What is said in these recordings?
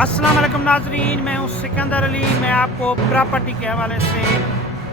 अस्सलाम वालेकुम नाजरीन, मैं हूँ सिकंदर अली। मैं आपको प्रॉपर्टी के हवाले से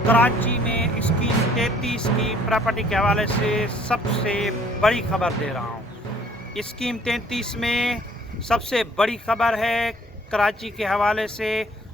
कराची में स्कीम 33 की प्रॉपर्टी के हवाले से सबसे बड़ी खबर दे रहा हूँ। स्कीम 33 में सबसे बड़ी खबर है कराची के हवाले से,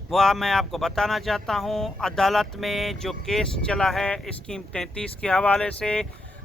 वह मैं आपको बताना चाहता हूँ। अदालत में जो केस चला है स्कीम 33 के हवाले से,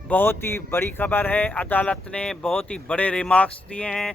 बहुत ही बड़ी खबर है। अदालत ने बहुत ही बड़े रिमार्क्स दिए हैं।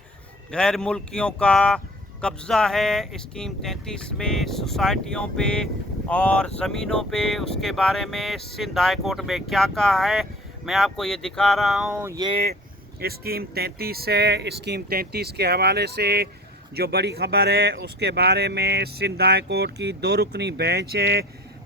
गैर मुल्कियों का कब्ज़ा है स्कीम 33 में सोसाइटियों पे और ज़मीनों पे, उसके बारे में सिंध हाई कोर्ट में क्या कहा है मैं आपको ये दिखा रहा हूँ। ये स्कीम 33 है। स्कीम 33 के हवाले से जो बड़ी खबर है उसके बारे में सिंध हाई कोर्ट की 2 रुकनी बेंच है,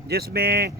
जिसमें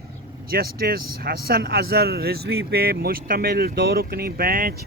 जस्टिस हसन अज़हर रिजवी पे मुश्तमिल 2 रुकनी बेंच,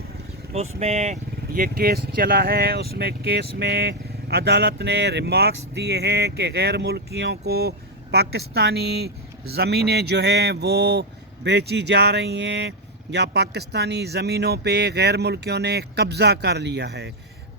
उसमें ये केस चला है। उसमें केस में अदालत ने रिमार्क्स दिए हैं कि गैर मुल्कियों को पाकिस्तानी ज़मीनें जो हैं वो बेची जा रही हैं या पाकिस्तानी ज़मीनों पे गैर मुल्कियों ने कब्ज़ा कर लिया है।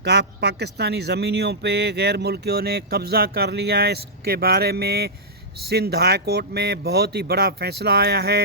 पाकिस्तानी ज़मीनों पे गैर मुल्कियों ने कब्ज़ा कर लिया है। इसके बारे में सिंध हाई कोर्ट में बहुत ही बड़ा फ़ैसला आया है।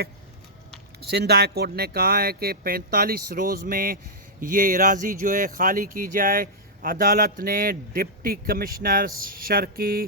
सिंध हाई कोर्ट ने कहा है कि 45 रोज़ में ये इराज़ी जो है खाली की जाए। अदालत ने डिप्टी कमिश्नर शर्की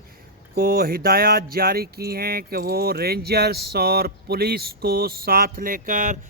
को हिदायत जारी की हैं कि वो रेंजर्स और पुलिस को साथ लेकर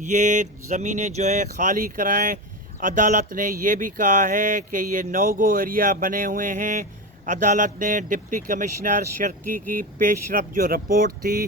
ये ज़मीनें जो है खाली कराएं। अदालत ने ये भी कहा है कि ये नो गो एरिया बने हुए हैं। अदालत ने डिप्टी कमिश्नर शर्की की पेशरफ जो रिपोर्ट थी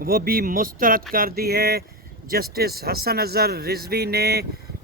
वो भी मुस्तरद कर दी है। जस्टिस हसन अज़हर रिजवी ने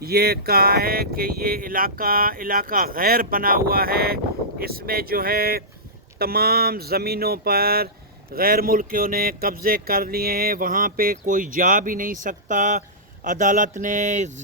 ये कहा है कि ये इलाका गैर बना हुआ है। इसमें जो है तमाम ज़मीनों पर गैर मुल्कियों ने कब्ज़े कर लिए हैं, वहाँ पे कोई जा भी नहीं सकता। अदालत ने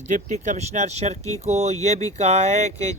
डिप्टी कमिश्नर शर्की को ये भी कहा है कि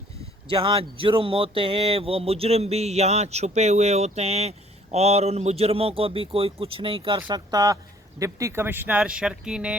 जहाँ जुर्म होते हैं वो मुजरिम भी यहाँ छुपे हुए होते हैं और उन मुजरमों को भी कोई कुछ नहीं कर सकता। डिप्टी कमिश्नर शर्की ने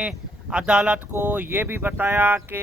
अदालत को ये भी बताया कि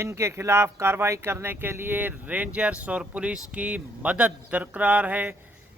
इनके ख़िलाफ़ कार्रवाई करने के लिए रेंजर्स और पुलिस की मदद दरकार है,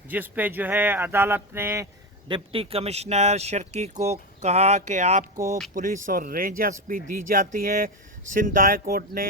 जिस पे जो है अदालत ने डिप्टी कमिश्नर शर्की को कहा कि आपको पुलिस और रेंजर्स भी दी जाती है। सिंध हाई कोर्ट ने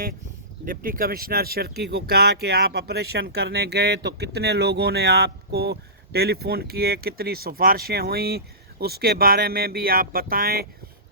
डिप्टी कमिश्नर शर्की को कहा कि आप ऑपरेशन करने गए तो कितने लोगों ने आपको टेलीफोन किए, कितनी सिफारिशें हुई, उसके बारे में भी आप बताएं।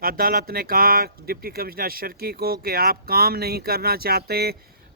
अदालत ने कहा डिप्टी कमिश्नर शर्की को कि आप काम नहीं करना चाहते,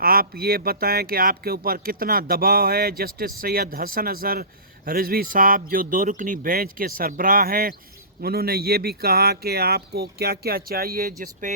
आप ये बताएं कि आपके ऊपर कितना दबाव है। जस्टिस सैयद हसन अज़हर रिजवी साहब जो 2 रुकनी बेंच के सरबराह हैं, उन्होंने ये भी कहा कि आपको क्या क्या चाहिए, जिस पे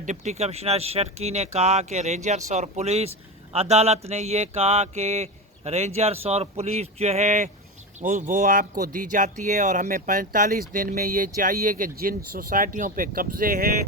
डिप्टी कमिश्नर शर्की ने कहा कि रेंजर्स और पुलिस। अदालत ने ये कहा कि रेंजर्स और पुलिस जो है वो आपको दी जाती है और हमें 45 दिन में ये चाहिए कि जिन सोसाइटियों पे कब्ज़े हैं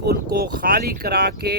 उनको खाली करा के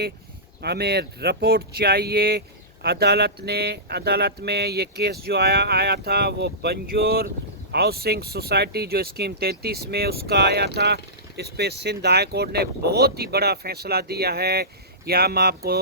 हमें रिपोर्ट चाहिए। अदालत में ये केस जो आया था वो बंजोर हाउसिंग सोसाइटी जो स्कीम 33 में उसका आया था। इस पे सिंध हाई कोर्ट ने बहुत ही बड़ा फ़ैसला दिया है। यह हम आपको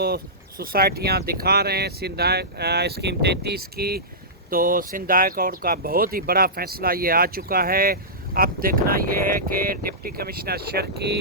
सोसाइटियाँ दिखा रहे हैं स्कीम 33 की। तो सिंध हाई कोर्ट का बहुत ही बड़ा फ़ैसला ये आ चुका है। अब देखना ये है कि डिप्टी कमिश्नर शर्की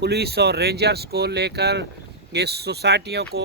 पुलिस और रेंजर्स को लेकर इस सोसाइटियों को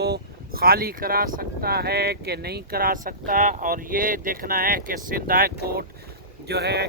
खाली करा सकता है कि नहीं करा सकता, और ये देखना है कि सिंध हाई कोर्ट जो है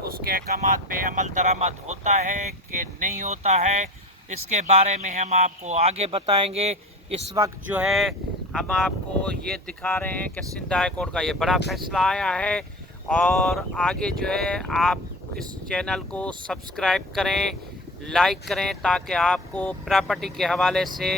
उसके अहकामात पे अमल दरामद होता है कि नहीं होता है। इसके बारे में हम आपको आगे बताएंगे। इस वक्त जो है हम आपको ये दिखा रहे हैं कि सिंध हाई कोर्ट का ये बड़ा फ़ैसला आया है, और आगे जो है आप इस चैनल को सब्सक्राइब करें, लाइक करें, ताकि आपको प्रॉपर्टी के हवाले से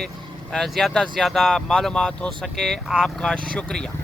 ज़्यादा से ज़्यादा मालूमात हो सके। आपका शुक्रिया।